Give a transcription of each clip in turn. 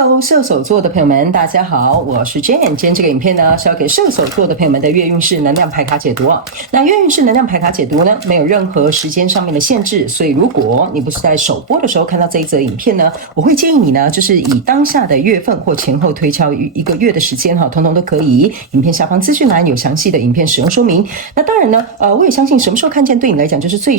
Hello， 射手座的朋友們，大家好，我是 Jane。今天這個影片呢是要給射手座的朋友們的月運勢能量牌卡解讀。那月運勢能量牌卡解讀呢，沒有任何時間上面的限制，所以如果你不是在首播的時候看到這一則影片呢，我會建議你呢，就是以當下的月份或前後推敲一個月的時間通通都可以。影片下方資訊欄有詳細的影片使用說明。那當然呢，我也相信什麼時候看見對你來講就是最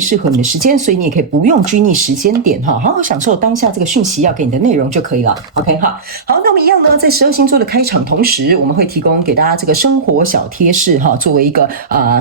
適合你的時間，所以你也可以不用拘泥時間點好好享受當下這個訊息要給你的內容就可以了。OK 好，那麼一樣呢，在12星座的開場同時，我們會提供給大家這個生活小貼士作為一個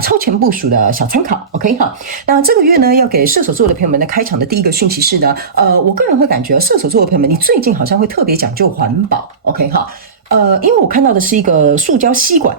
超前部署的小參考。OK 好，那這個月呢，要給射手座的朋友們的開場的第一個訊息是呢，我個人會感覺射手座的朋友們，你最近好像會特別講究環保。OK 好。因為我看到的是一個塑膠吸管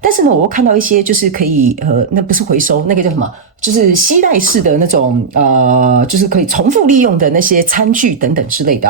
但是呢，我又看到一些就是可以那不是回收，那個叫什麼？就是攜帶式的那種就是可以重複利用的那些餐具等等之類的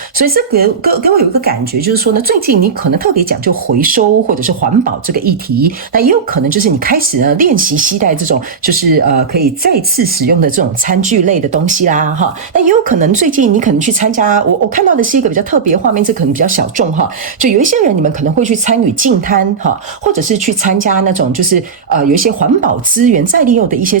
所以這個給我有一個感覺，就是說呢，最近你可能特別講究回收或者是環保這個議題，那也有可能就是你開始呢練習攜帶這種就是可以再次使用的這種餐具類的東西啦那也有可能最近你可能去參加，我看到的是一個比較特別的畫面，這可能比較小眾就有一些人你们可能會去參與淨灘或者是去參加那種就是有一些環保資源再利用的一些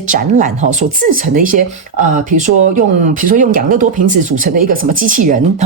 展覽所製成的一些比如說用養樂多瓶子組成的一個什麼機器人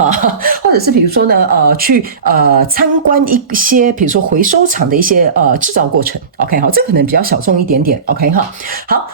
或者是比如說呢去參觀一些比如說回收廠的一些製造過程。OK 好，這可能比較小眾一點點。OK 好，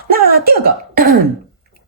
那第二個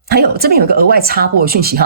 還有這邊有一個額外插播的訊息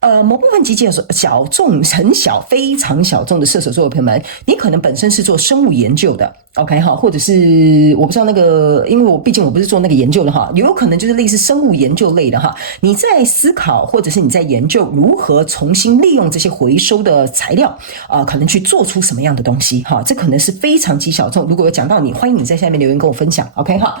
某部分極其小眾很小非常小眾的射手座的朋友們，你可能本身是做生物研究的 OK 或者是我不知道那個，因為畢竟我不是做那個研究的有可能就是類似生物研究類的你在思考或者是你在研究如何重新利用這些回收的材料可能去做出什麼樣的東西這可能是非常極小眾，如果有講到你，歡迎你在下面留言跟我分享。 OK 好，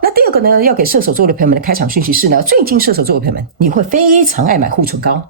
那第二個呢，要給射手座的朋友們的開場訊息是呢，最近射手座的朋友們，你會非常愛買護唇膏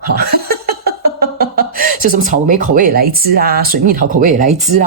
就什麼草莓口味也來一支水蜜桃口味也來一支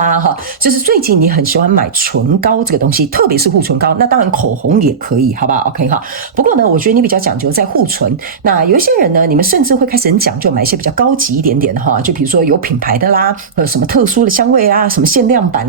就是最近你很喜歡買唇膏這個東西，特別是護唇膏，那當然口紅也可以，好不好 ？OK 不過呢，我覺得你比較講究在護唇，那有一些人呢，你們甚至會開始很講究買一些比較高級一點點的就比如說有品牌的啦，什麼特殊的香味什麼限量版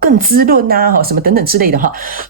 更滋潤什麼等等之類的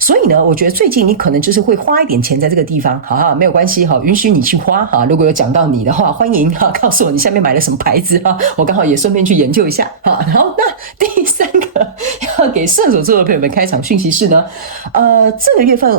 所以呢，我覺得最近你可能就是會花一點錢在這個地方，沒有關係允許你去花如果有講到你的話，歡迎告訴我你下面買了什麼牌子我剛好也順便去研究一下然後那第三個要給射手座的朋友們開場訊息是呢這個月份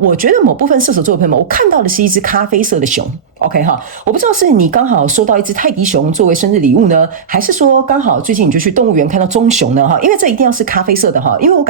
我覺得某部分射手座的朋友們，我看到的是一隻咖啡色的熊。OK 我不知道是你剛好收到一隻泰迪熊作為生日禮物呢，還是說剛好最近你就去動物園看到棕熊呢因為這一定要是咖啡色的因為我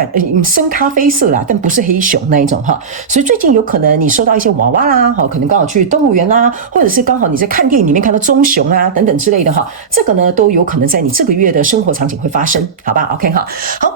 深咖啡色啦，但不是黑熊那一種所以最近有可能你收到一些娃娃啦可能剛好去動物園啦，或者是剛好你在看電影裡面看到棕熊等等之類的這個呢都有可能在你這個月的生活場景會發生，好吧 OK 好，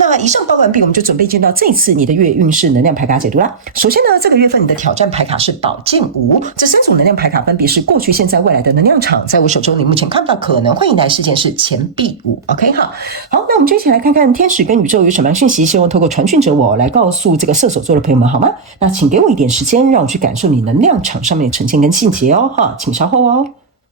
那以上報告完畢，我們就準備進到這一次你的月運勢能量牌卡解讀啦。首先呢，這個月份你的挑戰牌卡是寶劍5，這3組能量牌卡分別是過去、現在、未來的能量場，在我手中你目前看到可能會迎來事件是錢幣5。 OK 好，那我們就一起來看看天使跟宇宙有什麼樣訊息，希望透過傳訊者我來告訴這個射手座的朋友們好嗎？那請給我一點時間，讓我去感受你能量場上面的呈現跟細節請稍後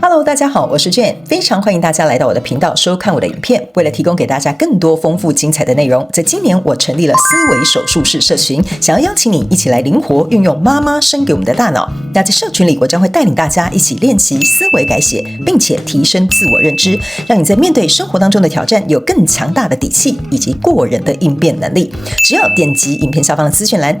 Hello， 大家好，我是 Jane， 非常歡迎大家來到我的頻道收看我的影片。為了提供給大家更多豐富精彩的內容，在今年我成立了思維手術室社群，想要邀請你一起來靈活運用媽媽生給我們的大腦。那在社群裡，我將會帶領大家一起練習思維改寫，並且提升自我認知，讓你在面對生活當中的挑戰有更強大的底氣以及過人的應變能力。只要點擊影片下方的資訊欄，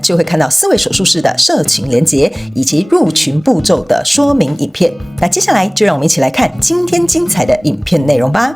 就會看到思維手術室的社群連結以及入群步驟的說明影片。那接下來就讓我們一起來看今天精彩的影片內容吧。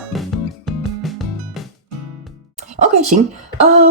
OK， 行，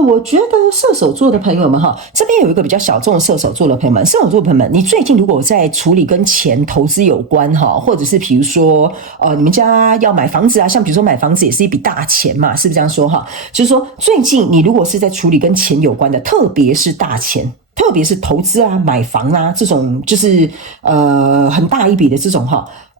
我覺得射手座的朋友們這邊有一個比較小眾的射手座的朋友們，射手座的朋友们，你最近如果在處理跟錢投資有關或者是比如說你們家要買房子像比如說買房子也是一筆大錢嘛，是不是這樣說就是說最近你如果是在處理跟錢有關的，特別是大錢，特別是投資買房這種就是很大一筆的這種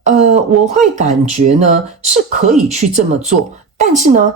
我會感覺呢是可以去這麼做，但是呢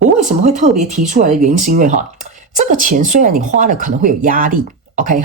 我為什麼會特別提出來的原因是因為這個錢雖然你花了可能會有壓力 OK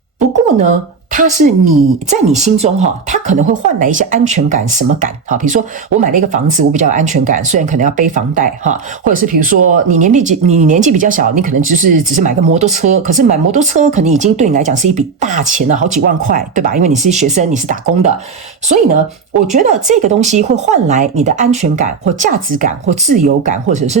不過呢它是你在你心中哈，它可能會換來一些安全感，什麼感哈？比如說我買了一個房子，我比較有安全感，雖然可能要背房貸哈，或者是比如說你年紀比較小，你可能只是買個摩托車，可是買摩托車可能已經對你來講是一筆大錢了，好幾萬塊，對吧？因為你是學生，你是打工的，所以呢，我覺得這個東西會換來你的安全感或價值感或自由感或者是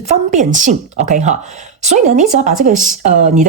方便性 ，OK 哈。所以呢，你只要把這個你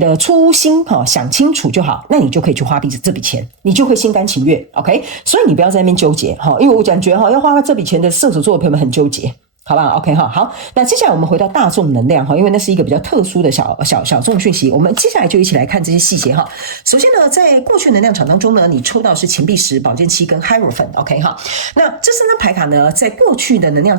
的初心哈想清楚就好，那你就可以去花這筆錢，你就會心甘情願 ，OK。所以你不要在那邊糾結哈，因為我感覺哈要花這筆錢的射手座的朋友們很糾結。好吧 ，OK 哈，好，那接下來我們回到大眾能量哈，因為那是一個比較特殊的小眾訊息，我們接下來就一起來看這些細節哈。首先呢，在過去能量場當中呢，你抽到是錢幣十、宝劍七跟 Hierophant，OK 哈。那這3張牌卡呢，在過去的能量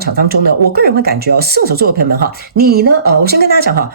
場當中呢，我個人會感覺射手座的朋友們哈，你呢，我先跟大家講哈。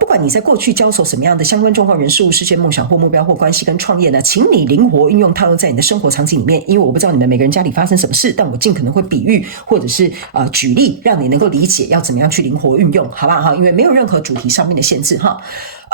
不管你在過去交手什麼樣的相關狀況、人事物、事件、夢想或目標或關係跟創業呢，請你靈活運用套用在你的生活場景裡面。因為我不知道你們每個人家裡發生什麼事，但我盡可能會比喻或者是舉例，讓你能夠理解要怎麼樣去靈活運用，好不好哈？因為沒有任何主題上面的限制哈。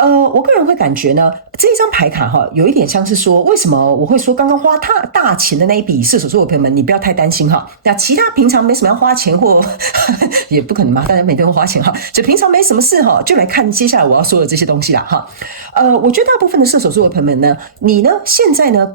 我個人會感覺呢，這一張牌卡哈，有一點像是說，為什麼我會說剛剛花大錢的那一筆射手座的朋友們，你不要太擔心哈。那其他平常沒什麼要花錢或也不可能嘛，大家每天都花錢哈，就平常沒什麼事哈，就來看接下來我要說的這些東西啦哈。我覺得大部分的射手座的朋友們呢，你呢現在呢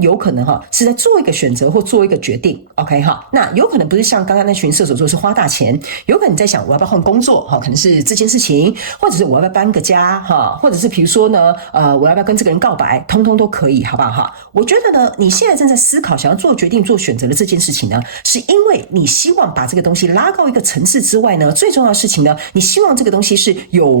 有可能哈是在做一個選擇或做一個決定 ，OK 哈。那有可能不是像剛剛那群射手座是花大錢，有可能你在想我要不要換工作哈，可能是這件事情，或者是我要不要搬個家哈。或者是比如說呢，我要不要跟這個人告白，通通都可以，好不好哈？我覺得呢，你現在正在思考想要做決定、做選擇的這件事情呢，是因為你希望把這個東西拉高一個層次之外呢，最重要的事情呢，你希望這個東西是有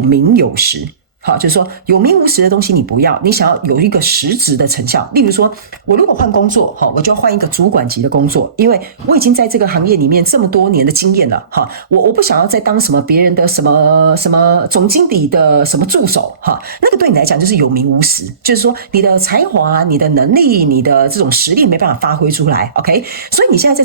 名有實。好，就是說有名無實的東西你不要，你想要有一個實質的成效。例如說，我如果換工作，我就要換一個主管級的工作，因為我已經在這個行業裡面這麼多年的經驗了，我不想要再當什麼別人的什麼總經理的什麼助手，那個對你來講就是有名無實，就是說你的才華、你的能力、你的這種實力沒辦法發揮出來 ，OK？ 所以你現在在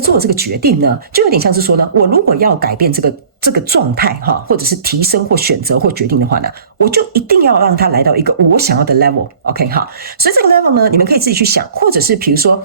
做這個決定呢，就有點像是說呢，我如果要改變這個狀態哈，或者是提升或選擇或決定的話呢，我就一定要讓它來到一個我想要的 level，OK 哈。所以這個 level 呢，你們可以自己去想，或者是比如說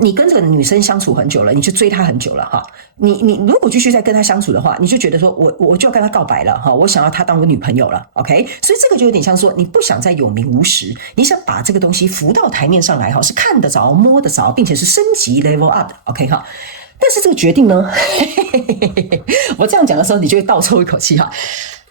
你跟這個女生相處很久了，你去追她很久了哈，你如果繼續再跟她相處的話，你就覺得說我就要跟她告白了哈，我想要她當我女朋友了 ，OK。所以這個就有點像說你不想再有名无實，你想把這個東西浮到台面上來哈，是看得着摸得着，並且是升級 level up，OK 哈。但是這個決定呢，我這樣講的時候，你就會倒抽一口氣哈。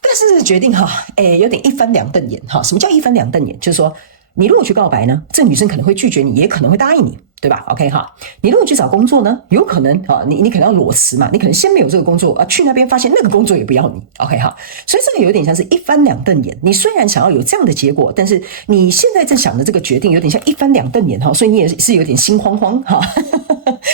但是這個決定哈，有點一翻兩瞪眼哈。什麼叫一翻兩瞪眼？就是說，你如果去告白呢，這個女生可能會拒絕你，也可能會答應你，對吧 ？OK 哈。你如果去找工作呢，有可能啊，你可能要裸辭嘛，你可能先沒有這個工作啊，去那邊發現那個工作也不要你 ，OK 哈。所以這個有點像是一翻兩瞪眼。你雖然想要有這樣的結果，但是你現在正想的這個決定有點像一翻兩瞪眼哈，所以你也是有點心慌慌哈。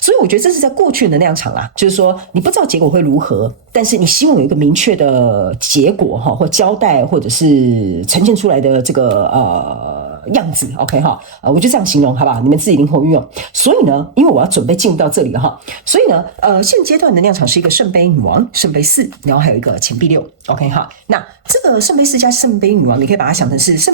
所以我覺得這是在過去的能量場啦，就是說你不知道結果會如何，但是你希望有一個明確的結果哈，或交代，或者是呈現出來的這個樣子 ，OK 哈，我就這樣形容好不好？你們自己靈活運用。所以呢，因為我要準備進入到這裡了哈，所以呢，現階段能量場是一個聖杯女王、聖杯4，然後還有一個錢幣6 ，OK 哈。那這個聖杯4加聖杯女王，你可以把它想成是聖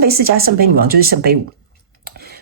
杯4加聖杯女王就是聖杯5。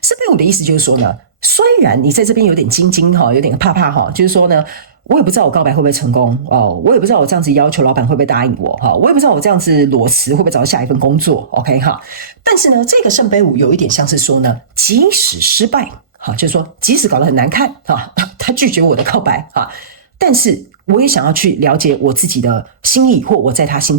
聖杯5的意思就是說呢，雖然你在這邊有點驚驚哈，有點怕怕哈，就是說呢，我也不知道我告白會不會成功哦，我也不知道我這樣子要求老闆會不會答應我哈，我也不知道我這樣子裸辭會不會找到下一份工作 ，OK 哈。但是呢，這個聖杯5有一點像是說呢，即使失敗哈，就是說即使搞得很難看哈，他拒絕我的告白哈，但是我也想要去了解我自己的心意或我在他心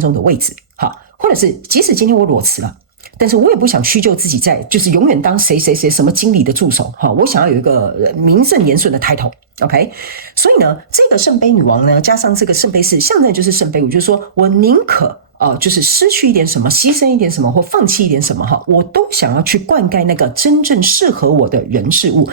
中的位置哈，或者是即使今天我裸辭了。但是我也不想屈就自己在，就是永遠當誰什麼經理的助手哈。我想要有一個名正言順的 title， OK。所以呢，這個聖杯女王呢，加上這個聖杯4，象徵就是聖杯5，就是說我寧可就是失去一點什麼，犧牲一點什麼，或放棄一點什麼哈，我都想要去灌溉那個真正適合我的人事物，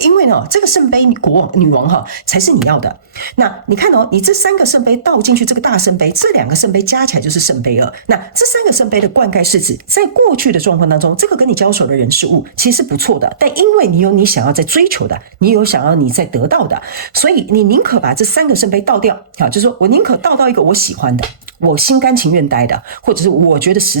因為呢，這個聖杯女王哈才是你要的。那你看哦，你這3個聖杯倒進去這個大聖杯，這2個聖杯加起來就是聖杯2。那這3個聖杯的灌溉是指，在過去的狀況當中，這個跟你交手的人事物其實是不錯的，但因為你有你想要在追求的，你有想要你在得到的，所以你寧可把這3個聖杯倒掉，好，就是說我寧可倒到一個我喜歡的。我心甘情願待的，或者是我覺得實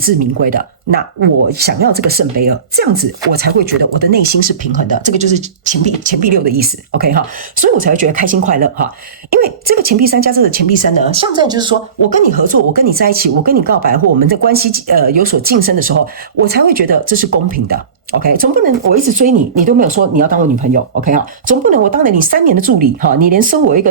至名歸的，那我想要這個聖杯二，這樣子我才會覺得我的內心是平衡的。這個就是錢幣六的意思 ，OK 哈，所以我才會覺得開心快樂哈。因為這個錢幣三加這個錢幣三呢，象徵就是說我跟你合作，我跟你在一起，我跟你告白，或我們的關係有所晉升的時候，我才會覺得這是公平的。OK， 總不能我一直追你，你都沒有說你要當我女朋友 ，OK 哈？總不能我當了你3年的助理哈，你連升我一個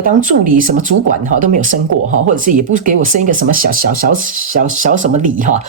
當助理什麼主管哈都沒有升過哈，或者是也不給我升一個什麼小什麼禮哈，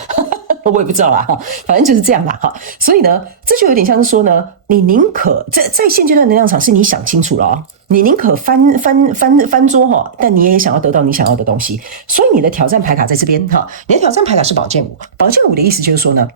我也不知道啦哈，反正就是這樣啦哈。所以呢，這就有點像是說呢，你寧可在現階段能量場是你想清楚了哦，你寧可翻桌哈，但你也想要得到你想要的東西。所以你的挑戰牌卡在這邊哈，你的挑戰牌卡是宝劍五，寶劍五的意思就是說呢，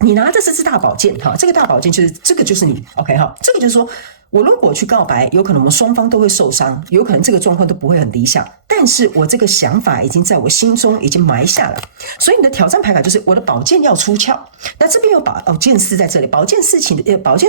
你拿着這支大寶劍哈，這個大寶劍就是這個就是你 OK 哈，這個就是說我如果去告白，有可能我們雙方都會受傷，有可能這個狀況都不會很理想，但是我這個想法已經在我心中已經埋下了，所以你的挑戰牌卡就是我的寶劍要出鞘。那這邊有寶劍四在這裡，寶劍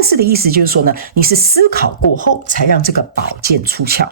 四的意思就是說呢，你是思考過後才讓這個寶劍出鞘，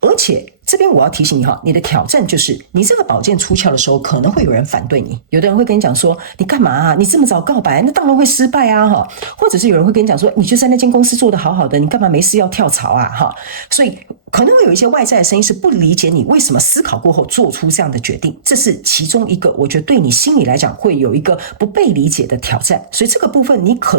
而且這邊我要提醒你哈，你的挑戰就是你這個寶劍出鞘的時候，可能會有人反對你，有的人會跟你講說，你幹嘛啊？你這麼早告白，那當然會失敗啊哈。或者是有人會跟你講說，你就在那間公司做得好好的，你幹嘛沒事要跳槽啊哈？所以可能會有一些外在的聲音是不理解你為什麼思考過後做出這樣的決定，這是其中一個我覺得對你心裡來講會有一個不被理解的挑戰。所以這個部分你可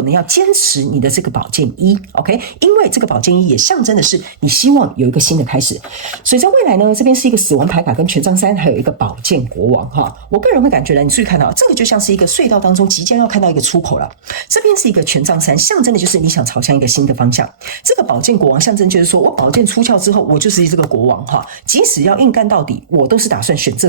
能要堅持你的這個寶劍一 ，OK？ 因為這個寶劍一也象徵的是你希望有一個新的開始。所以在未來呢，這邊是一個死亡牌卡跟權杖三，還有一個寶劍國王哈。我個人會感覺呢，你注意看到這個就像是一個隧道當中即將要看到一個出口了。這邊是一個權杖三，象徵的就是你想朝向一個新的方向。這個寶劍國王象徵就是說我寶劍出鞘之後，我就是這個國王哈，即使要硬幹到底，我都是打算選這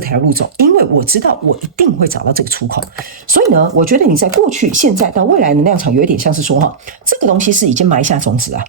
條路走，因為我知道我一定會找到這個出口。所以呢，我覺得你在過去、現在到未來的能量場有一點像是說哈，這個東西是已經埋下種子了，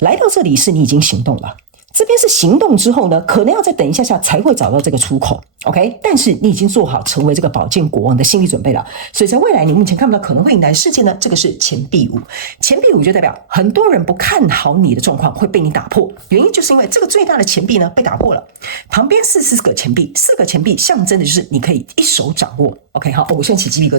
來到這裡是你已經行動了。這邊是行動之後呢，可能要再等一下才會找到這個出口 ，OK？ 但是你已經做好成為這個寶劍國王的心理準備了，所以在未來你目前看不到可能會迎來的事件呢，這個是錢幣五，錢幣五就代表很多人不看好你的狀況會被你打破，原因就是因為這個最大的錢幣呢被打破了，旁邊是4個錢幣，4個錢幣象徵的就是你可以一手掌握 ，OK？ 好，我現在起雞皮疙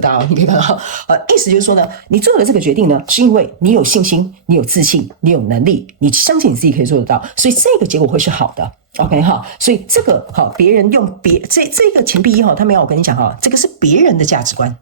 瘩哦，你可以看到，意思就是說呢，你做了這個決定呢，是因為你有信心，你有自信，你有能力，你相信你自己可以做得到，所以這個結果會是好的 ，OK 哈，所以這個好，別人用這個錢幣一號，他們要我跟你講哈，這個是別人的價值觀。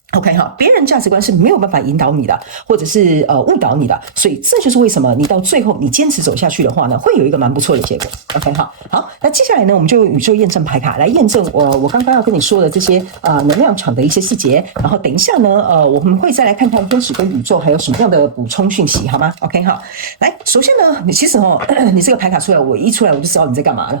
OK 哈，別人價值觀是沒有辦法引導你的，或者是誤導你的，所以這就是為什麼你到最後你堅持走下去的話呢，會有一個蠻不錯的結果。OK 哈，好，那接下來呢，我們就用宇宙驗證牌卡來驗證我剛剛要跟你說的這些能量場的一些細節，然後等一下呢，我們會再來看看天使跟宇宙還有什麼樣的補充訊息，好嗎 ？OK 哈，來，首先呢，其實你這個牌卡出來，我一出來我就知道你在幹嘛了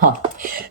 哈。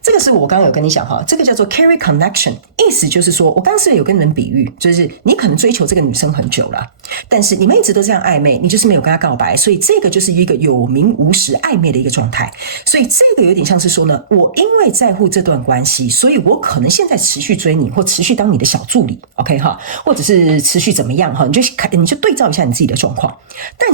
這個是我剛剛有跟你講哈，這個叫做 carry connection， 意思就是說我剛剛是有跟人比喻，就是你可能追求這個女生很久了，但是你們一直都這樣曖昧，你就是沒有跟她告白，所以這個就是一個有名無實曖昧的一個狀態。所以這個有點像是說呢，我因為在乎這段關係，所以我可能現在持續追你，或持續當你的小助理 ，OK 哈，或者是持續怎麼樣哈，你就對照一下你自己的狀況。但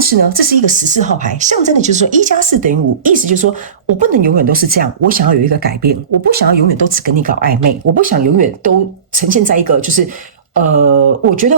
是呢，這是一個14號牌，象徵的就是說1+4等於5，意思就是說我不能永遠都是這樣，我想要有一個改变，我不想要永遠都只跟你搞曖昧，我不想永遠都呈現在一個就是我覺得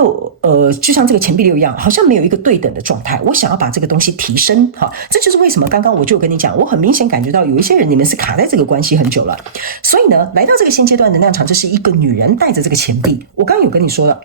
就像這個錢幣六一樣，好像沒有一個對等的狀態。我想要把這個東西提升，哈，這就是為什麼剛剛我就跟你講，我很明顯感覺到有一些人你們是卡在這個關係很久了。所以呢，來到這個新階段能量場，這是一個女人帶着這個錢幣。我剛剛有跟你說了，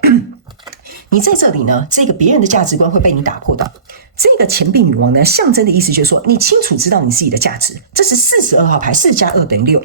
你在這裡呢，這個別人的價值觀會被你打破的。這個錢幣女王呢，象徵的意思就是說，你清楚知道你自己的價值。這是42號牌，4+2等於6。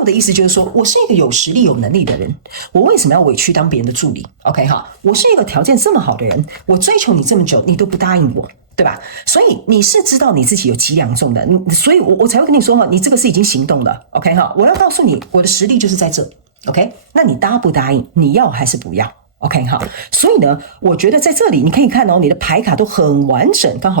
6的意思就是說，我是一個有實力、有能力的人，我為什麼要委屈當別人的助理 ？OK 哈，我是一個條件這麼好的人，我追求你這麼久，你都不答應我，對吧？所以你是知道你自己有幾兩重的，所以我才會跟你說哈，你這個是已經行動了 ，OK 哈，我要告訴你，我的實力就是在這 ，OK？那你答不答應？你要還是不要 OK， 好，所以呢，我覺得在這裡你可以看哦，你的牌卡都很完整，剛好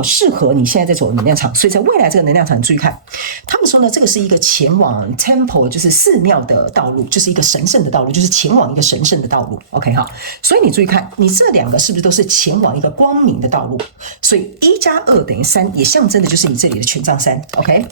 適合你現在在走的能量場。所以在未來這個能量場，你注意看，他們說呢，這個是一個前往 temple， 就是寺廟的道路，就是一個神聖的道路，就是前往一個神聖的道路。OK， 好，所以你注意看，你這兩個是不是都是前往一個光明的道路？所以1+2等於3，也象徵的就是你這裡的權杖3。OK，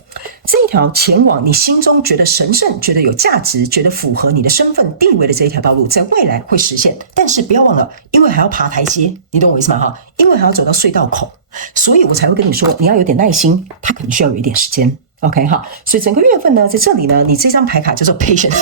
這一條前往你心中覺得神聖、覺得有價值、覺得符合你的身份地位的這一條道路，在未來會實現，但是不要忘了，因為還要爬台階，你懂我意思嗎？哈，因為還要走到隧道口，所以我才會跟你說，你要有點耐心，它可能需要有一點時間。OK， 哈，所以整個月份呢，在這裡呢，你這張牌卡叫做 patient。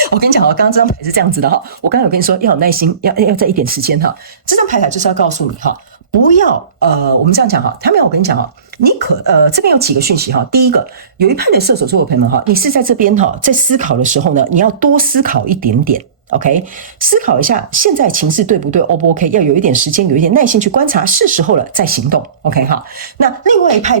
我跟你講哈，剛剛這張牌是這樣子的哈，我剛剛有跟你說要有耐心，要再一點時間哈。這張牌卡就是要告訴你哈，不要我們這樣講哈，他沒有我跟你講哈，你這邊有幾個訊息哈。第一個，有一派的射手座的朋友們哈，你是在這邊哈，在思考的時候呢，你要多思考一點點。OK， 思考一下現在情勢對不對 ，O 不 OK？ 要有一點時間，有一點耐心去觀察，是時候了再行動。OK， 好。那另外一派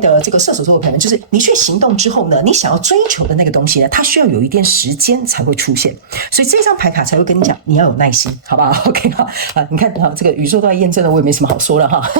的這個射手座的朋友，就是你去行動之後呢，你想要追求的那個東西呢，它需要有一點時間才會出現，所以這張牌卡才會跟你講，你要有耐心，好不好 ？OK， 好啊，你看哈，這個宇宙都在驗證了，我也沒什麼好說了哈。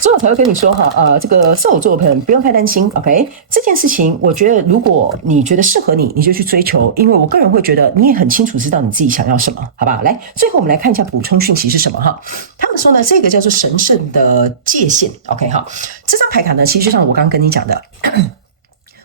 所以我才會跟你說哈，這個射手座的朋友不用太擔心 ，OK？ 這件事情，我覺得如果你覺得適合你，你就去追求，因為我個人會覺得你也很清楚知道你自己想要什麼，好不好？來，最後我們來看一下補充訊息是什麼哈。他們說呢，這個叫做神聖的界限 ，OK 哈。這張牌卡呢，其實就像我剛剛跟你講的。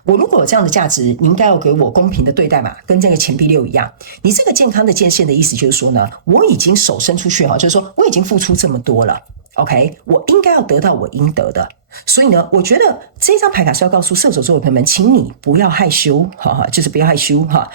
我如果有這樣的價值，你應該要給我公平的對待嘛，跟這個錢幣6一樣。你這個健康的界限的意思就是說呢，我已經手伸出去哈，就是說我已經付出這麼多了。OK， 我應該要得到我應得的，所以呢，我覺得這張牌卡是要告訴射手座的朋友們，請你不要害羞，就是不要害羞哈，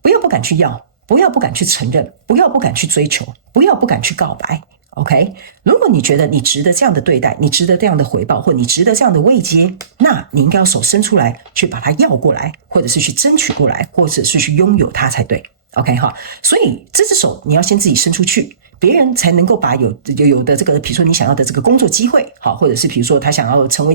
不要不敢去要，不要不敢去承認，不要不敢去追求，不要不敢去告白。OK， 如果你覺得你值得這樣的對待，你值得這樣的回報，或你值得這樣的位階，那你應該要手伸出來，去把它要過來，或者是去爭取過來，或者是去擁有它才對。OK 哈，所以這隻手你要先自己伸出去。別人才能夠把有的這個，比如說你想要的這個工作機會，好，或者是比如說他想要成為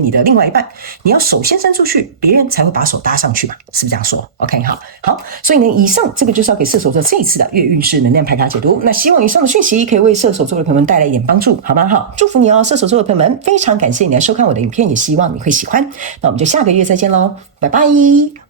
你的另外一半，你要手先伸出去，別人才會把手搭上去嘛，是不是這樣說 ？OK， 好，所以呢，以上這個就是要給射手座這一次的月運勢能量牌卡解讀。那希望以上的訊息可以為射手座的朋友們帶來一點幫助，好嗎？好，祝福你哦，射手座的朋友們，非常感謝你來收看我的影片，也希望你會喜歡。那我們就下個月再見嘍，拜拜。